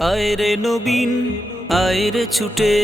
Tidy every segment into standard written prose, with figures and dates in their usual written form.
আয় রে নবীন আয় রে ছুটে,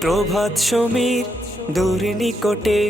প্রভাত সমীর দূর নিকটে।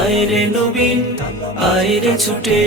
আয় রে নবীন আয় রে ছুটে,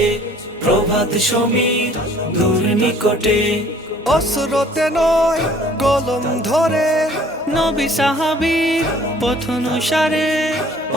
প্রভাত সমীর দূর নিকটে। অসরতে নয় কলম ধরে, নবী সাহাবীর পথ অনুসারে।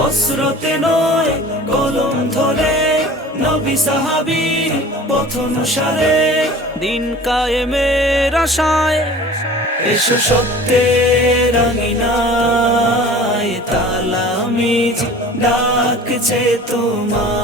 অস্রতে নয় কলম ধরে, নবী সাহাবীর পথ অনুসারে। দিন কায়েমের আশায় এসো সত্যের আঙিনায়, তালামিজ ডাকছে তোমায়।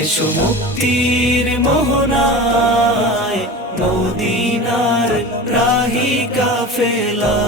এসো মুক্তির মোহনায়, মদিনার রাহি কাফেলা।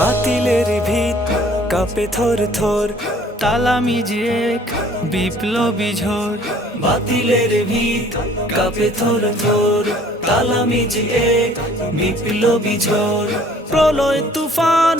বাতিলের ভিত কাঁপে থর থর, তালামিজ এক বিপ্লবী ঝড়। বাতিলের ভিত কাঁপে থর থর, তালামিজ এক বিপ্লবী ঝড়। প্রলয় তুফান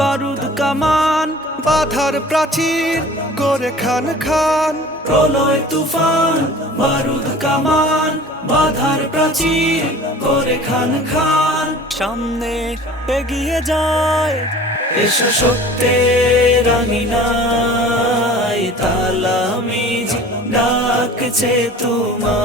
বারুদ কামান, বাধার প্রাচীর করে খান খান। প্রলয় তুফান বারুদ কামান, বাধার প্রাচীর করে খান খান। সামনে এগিয়ে যায় এসো সত্যের আঙিনায়, তালামিজ ডাকছে তোমায়।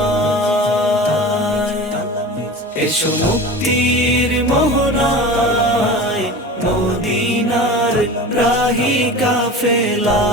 এসো মুক্তির মোহনায়, মদিনার রাহি কাফেলা।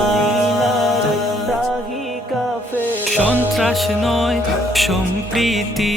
সন্ত্রাস নয় সম্প্রীতি,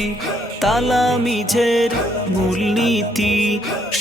তালামিজের মূলনীতি।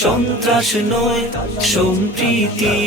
সন্ত্রাস নয় সম্প্রীতি,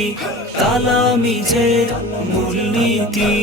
তালামিজের মূলনীতি।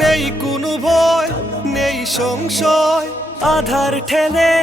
নেই কোনো ভয় নেই সংশয়, আধার ঠেলে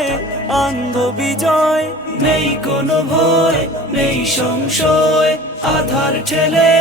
আনব বিজয়। নেই কোনো ভয় নেই সংশয়, আধার ঠেলে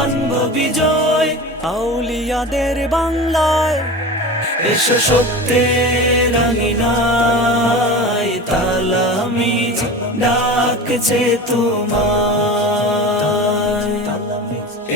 আনব বিজয়। আউলিয়াদের বাংলায় এসো সত্যের আঙিনায়, তালামিজ ডাকছে তোমায়।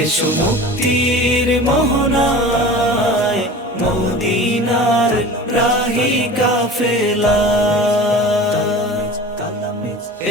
এসো মুক্তির মোহনায়, মদিনার রাহি কাফেলা।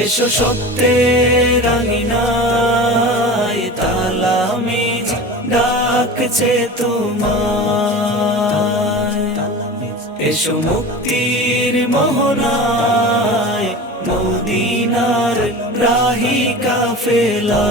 এসো সত্যের আঙিনায়, তালামিজ ডাকছে তোমায়। এসো মুক্তির মোহনায়, মদিনার রাহি কাফেলা।